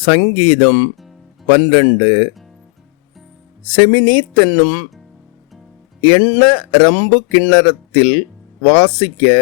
சங்கீதம் 12. செமினீத் என்னும் எண்ண ரம்பு கிண்ணறத்தில் வாசிக்க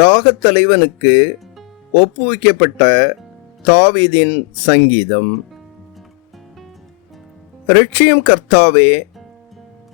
ராகத்தலைவனுக்கு ஒப்புவிக்கப்பட்ட தாவீதின் சங்கீதம். இரட்சியும் கர்த்தாவே,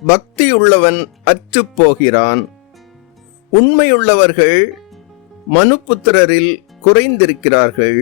பக்தியுள்ளவன் அற்றுப்போகிறான். உண்மையுள்ளவர்கள் மனுபுத்திரரில் குறைந்திருக்கிறார்கள்.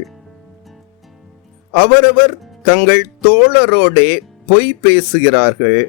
அவரவர் தங்கள் தோழரோடே பொய் பேசுகிறார்கள்.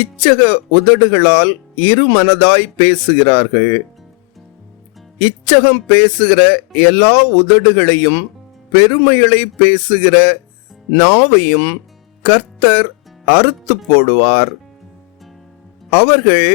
இச்சக உதடுகளால் இருமனதாய் பேசுகிறார்கள். இச்சகம் பேசுகிற எல்லா உதடுகளையும் பெருமைகளை பேசுகிற நாவையும் கர்த்தர் அறுத்து போடுவார். அவர்கள்,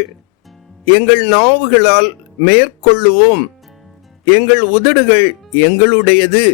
எங்கள் நாவுகளால் மேற்கொள்ளுவோம், எங்கள் உதடுகள் எங்களுடையது,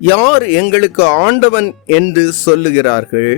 யார் எங்களுக்கு ஆண்டவன் என்று சொல்லுகிறார்கள்.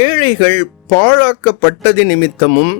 ஏழைகள் பாழாக்கப்பட்டது நிமித்தமும்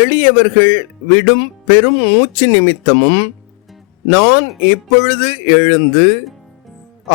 எளியவர்கள் விடும் பெரும் மூச்சு நிமித்தமும் நான் இப்பொழுது எழுந்து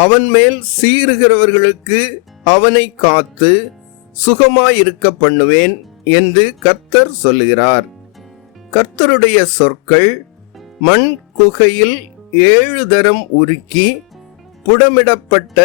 அவன் மேல் சீறுகிறவர்களுக்கு அவனை காத்து சுகமாயிருக்க பண்ணுவேன் என்று கர்த்தர் சொல்லுகிறார். கர்த்தருடைய சொற்கள் மண் குகையில் 7 தரம் உருக்கி புடமிடப்பட்ட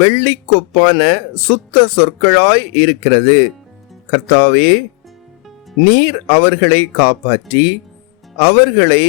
வெள்ளிக்கொப்பான சுத்த சொற்களாய் இருக்கிறது. கர்த்தாவே, நீர் அவர்களை காப்பாற்றி அவர்களை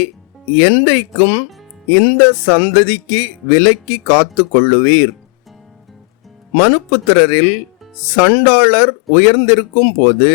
என்றைக்கும் இந்த சந்ததிக்கு விலக்கி காத்து கொள்ளுவீர். மனுபுத்திரரில் சண்டாளர் உயர்ந்திருக்கும் போது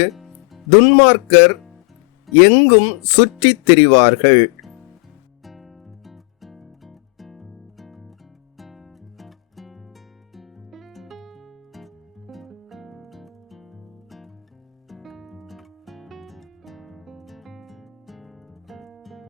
துன்மார்க்கர் எங்கும் சுற்றித் திரிவார்கள்.